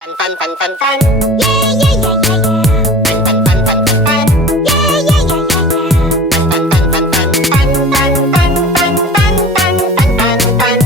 Fun, fun, fun, fun, fun. Yeah, yeah, yeah, yeah, yeah. Fun, fun, fun, fun, fun, fun. Yeah, yeah, yeah, yeah, yeah. Fun, fun, fun, fun, fun. Fun, fun, fun, fun, fun, fun, fun, fun, fun.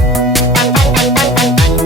Fun, fun, fun,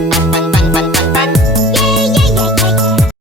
fun, fun, fun. Fun, fun, fun, fun, fun. Yeah, yeah, yeah, yeah, yeah.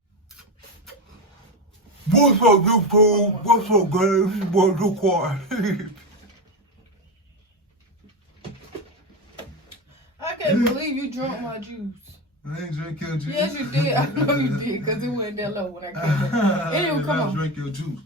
What's up, YouTube? What's up, guys? This boy Luke. I can't believe you drunk my juice. I ain't drink your juice. Yes, you did. I know you did, because it wasn't that low when I came back. Anyway, come on. Drink your juice.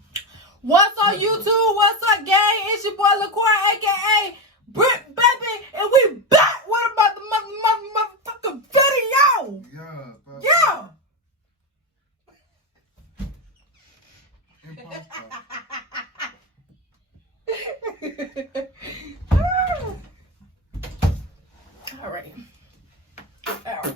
What's up, YouTube? What's up, gang? It's your boy LaCour, a.k.a. Britt Baby, and we back with about the motherfucking video. Yeah. All right.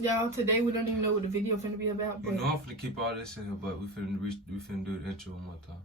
Y'all, today we don't even know what the video finna be about. But you know I'm finna keep all this in here, but we finna do the intro one more time.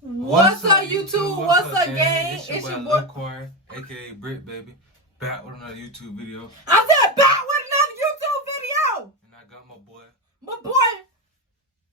What's up, YouTube? What's up, gang? It's your boy LaCour, aka Britt Baby, back with another YouTube video. I said back with another YouTube video. And I got my boy. My boy.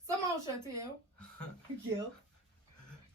Simone Chantel. Yeah.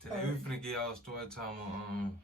Today we finna get y'all a story time on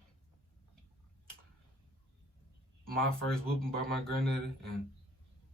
my first whooping by my granddaddy, and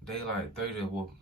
they like 30 whooping.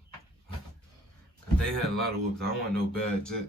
Cause they had a lot of whoopings. I wasn't no bad jet.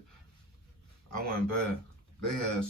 I wasn't bad. They had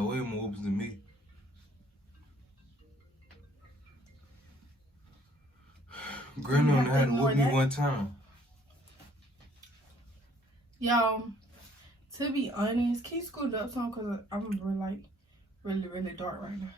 way more whoopings than me. Granddad had to whoop me one time. Y'all, to be honest, can you scoot up some? Because I'm really, really dark right now.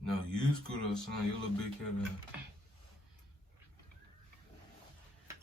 No, you screwed up, son. You little big head.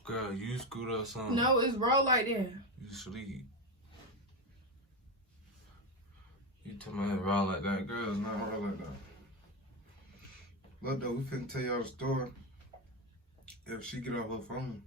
Girl, you screwed up, son. No, it's raw like that. You sleep. You tell me it's raw like that. Girl, it's not raw like that. Look, though, we finna tell y'all the story if she get off her phone.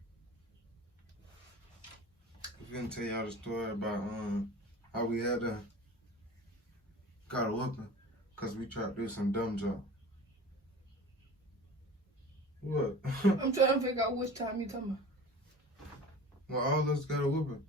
We finna tell y'all the story about how we had got a whooping because we tried to do some dumb job. What? I'm trying to figure out which time you talking about. Well, all of us got a whooping.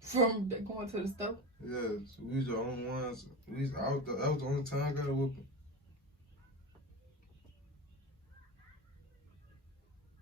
From going to the store? Yes, we was the only ones. That was the only time I got a whooping.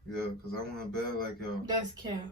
Yeah, because I wasn't bad like y'all. That's cap.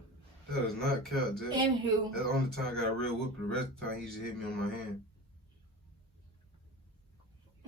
That is not cap, Jay. Anywho. That's the only time I got a real whooping. The rest of the time, he just hit me on my hand.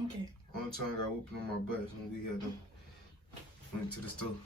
Okay. Only time I got whooping on my butt is when we went to the store.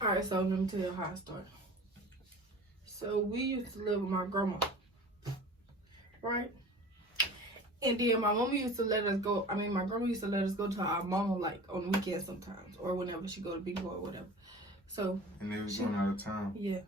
Alright, so let me tell you how I started. So we used to live with my grandma. Right? And then my mama used to let us go. I mean, my grandma used to let us go to our mama like on the weekends sometimes, or whenever she go to bingo or whatever. So. And they was going out of town. Yeah.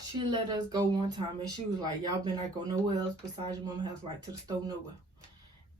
She let us go one time, and she was like, "Y'all been not go nowhere else besides your mama house, like to the store nowhere."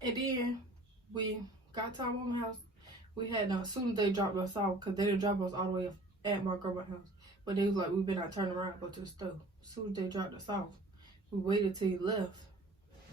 And then we got to our mama house. We had as soon as they dropped us off, cause they didn't drop us all the way at my grandma's house, but they was like, "We better not turn around and go to the store." As soon as they dropped us off, we waited till he left.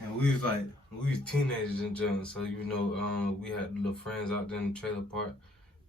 And we was teenagers in general, so you know, we had little friends out there in the trailer park,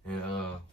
and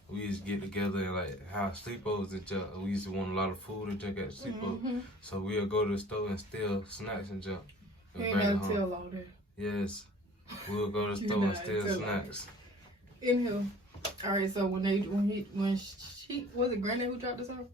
we used to get together and like have sleepovers and junk. We used to want a lot of food and junk at the sleepover, so we'll go to the store and steal snacks and junk. You ain't gotta tell all that. Yes, we'll go to the store and steal snacks. Anywho, all right. So when she was it Granddad who dropped us off?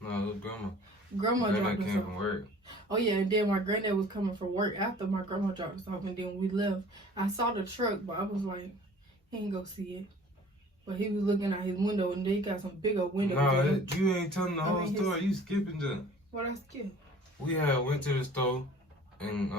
No, it was Grandma. Grandma dropped us came off. from work. Oh yeah, and then my granddad was coming from work after my grandma dropped us off, and then when we left, I saw the truck, but I was like, he ain't go see it. But he was looking out his window, and they got some big old windows. No, you ain't telling the whole story. You skipping them. What I skip? We went to the store, and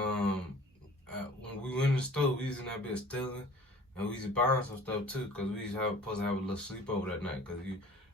when we went to the store, we was in that bit stealing, and we was buying some stuff too, cause we was supposed to have a little sleepover that night, cause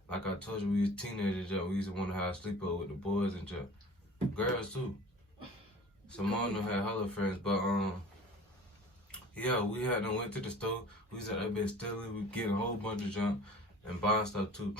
like I told you, we was teenagers. We used to want to have a sleepover with the boys and junk. Girls too. Simone had hella friends, but yeah, we had them went to the store. We was at that bit stealing. We getting a whole bunch of junk and buying stuff too.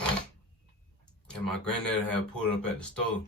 And my granddad had pulled up at the store,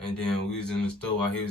and then we was in the store while he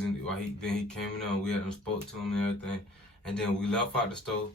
came in and we had them spoke to him and everything. And then we left out the store.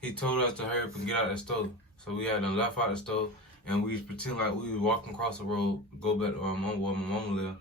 He told us to hurry up and get out of the store. So we had them left out the store, and we pretend like we was walking across the road, go back to where my mama lived,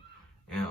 and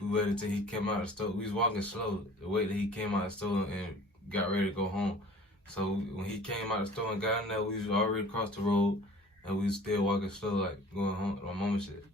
we waited till he came out of the store. We was walking slow, the way that he came out of the store and got ready to go home. So when he came out of the store and got in there, we was already across the road, and we was still walking slow, like going home to my mama shit.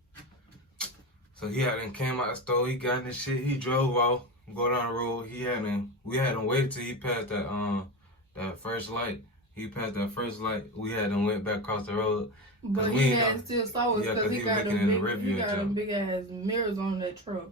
So he had then came out the store, he got in his shit, he drove off, go down the road. We had him wait till he passed that first light. He passed that first light. We had him went back across the road. But he had still saw us because he got them big ass mirrors on that truck,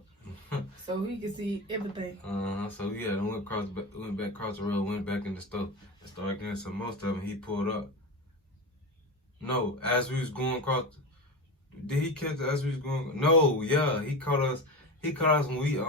so he could see everything. So we had him went back across the road, went back in the store, and started getting some more stuff. And he pulled up. No, as we was going across. Did he catch us as we was going? No, yeah, he caught us. He caught us when we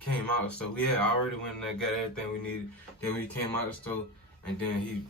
came out of the store. We had already went in there, got everything we needed. Then we came out of the store, and then he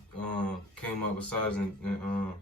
came up beside us, and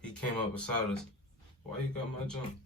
he came up beside us. Why you got my jump?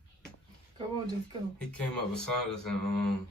Come on, just go. He came up beside us, and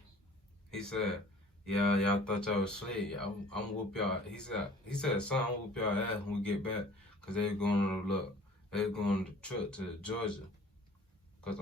he said, "Yeah, y'all thought y'all was slick. Yeah, I'm whoop y'all." He said, "Son, I'm whoop y'all ass when we get back, cause they were going on the trip to Georgia, cause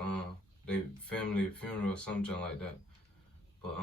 they family funeral or something like that." But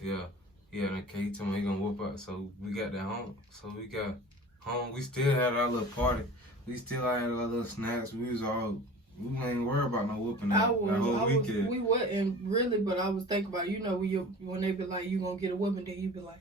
yeah, he told me he gonna whoop out. So we got that home. So we got home. We still had our little party. We still had our little snacks. We ain't worried about no whooping that whole weekend. We wasn't really, but I was thinking about, when they be like, you gonna get a whooping, then you be like,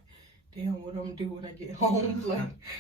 damn, what I'm gonna do when I get home?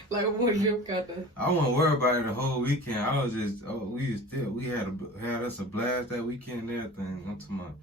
like when you got the. I wasn't worried about it the whole weekend. I was just, we had us a blast that weekend and everything. I'm talking about,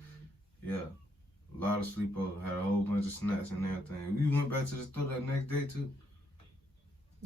yeah, a lot of sleepovers, had a whole bunch of snacks and everything. We went back to the store that next day too.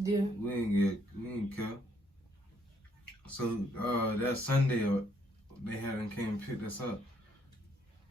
Yeah. We didn't care. So that Sunday, they hadn't came and picked us up.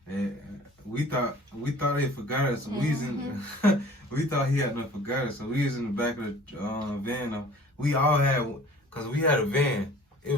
And we thought they forgot us. We thought he had not forgot us. So we was in the back of the van. We all had, cause we had a van. It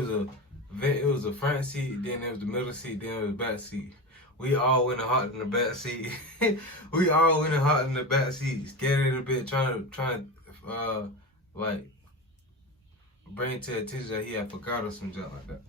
was a front seat, then it was the middle seat, then it was the back seat. We all went and hopped in the back seat. Scared a bit, trying to like bring to attention that he had forgot or some junk like that.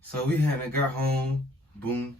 So we hadn't got home. Boom.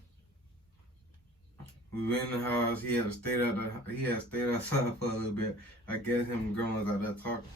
We went in the house. He had stayed outside for a little bit. I guess him and grandma was out there talking.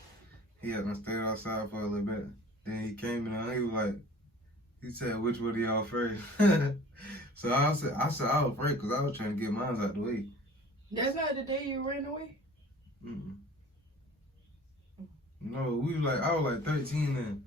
He had stayed outside for a little bit. Then he came in and he was like, he said, "Which one of y'all afraid?" So I said I was afraid because I was trying to get mine out the way. That's not the day you ran away? Mm-mm. No, I was like 13 then.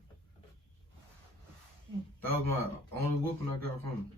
That was my only whooping I got from him.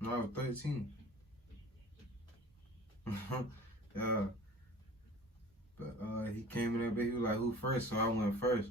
When I was 13. Yeah. But he came in there, baby. He was like, "Who first?" So I went first.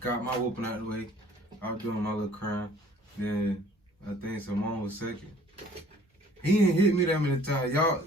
Got my whooping out of the way. I was doing my little crime. Then I think Simone was second. He didn't hit me that many times. Y'all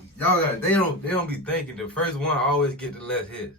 they don't be thinking the first one always get the less hits.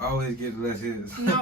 No,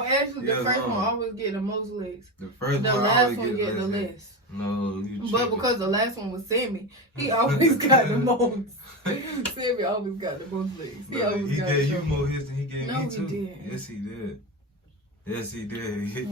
actually, the first one always get the most legs. The last one get the less. No, you but because the last one was Sammy, he always got the most. Sammy always got the most legs. He gave you more hits than he gave me too. No, he did. Yes, he did. Yes, he did. He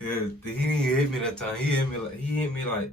didn't hit me that time. He hit me like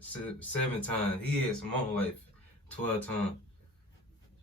7 times. He hit Simone like 12 times,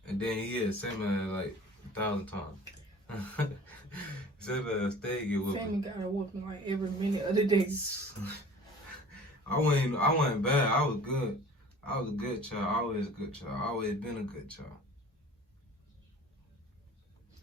and then he hit Sammy like 1,000 times. Sammy got a whooping like every minute of the day. I wasn't bad. I was good. I was a good child. Always a good child. Always been a good child.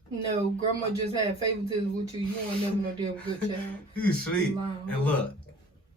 No, grandma just had favoritism with you. You weren't never no damn good child. You sleep. And look,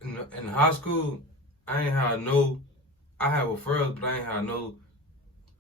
in high school, I had referrals, but I ain't had no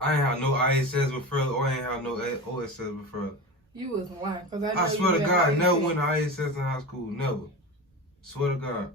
ISS referral or I ain't had no OSS referral. You was lying, cause I swear to God, I never went to ISS in high school. Never. Swear to God.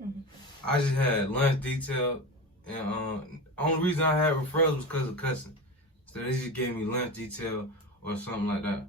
Mm-hmm. I just had lunch detail, and only reason I had referrals was because of cussing. So they just gave me lunch detail or something like that.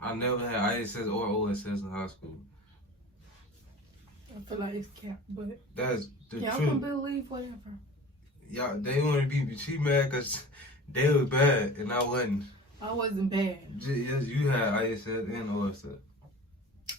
I never had ISS or OSS in high school. I feel like it's cap, but that's the truth. Y'all can believe whatever. Y'all, they want to be she mad because they was bad and I wasn't. I wasn't bad. Yes, you had ISS and OSS.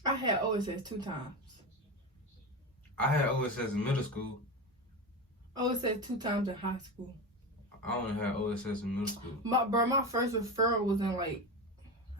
I had OSS 2 times. I had OSS in middle school. OSS 2 times in high school. I only had OSS in middle school. My first referral was in like,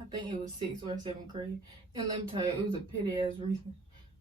I think it was 6th or 7th grade. And let me tell you, it was a pity ass reason.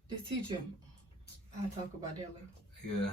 This teacher, I'll talk about that later. Yeah.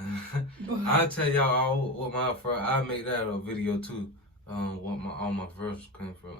I'll tell y'all what my first, I'll make that a video too. What all my referrals came from.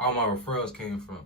All my referrals came from.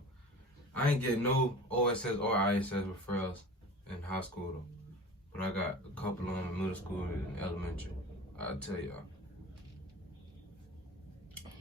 I ain't get no OSS or ISS referrals in high school though. But I got a couple of them in middle school and elementary. I'll tell y'all.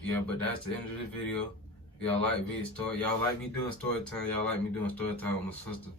Yeah, but that's the end of the video. Y'all like me story? Y'all like me doing story time? Y'all like me doing story time with my sister?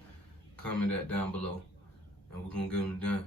Comment that down below, and we're gonna get them done.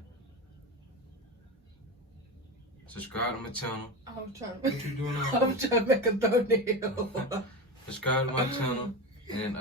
Subscribe to my channel. I was trying What you doing now? I was trying to make a thumbnail. Subscribe to my channel, and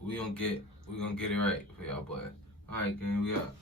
we gonna get it right for y'all, boy. All right, gang, we out.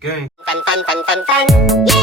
Gang. Fun, fun, fun, fun, fun. Yeah.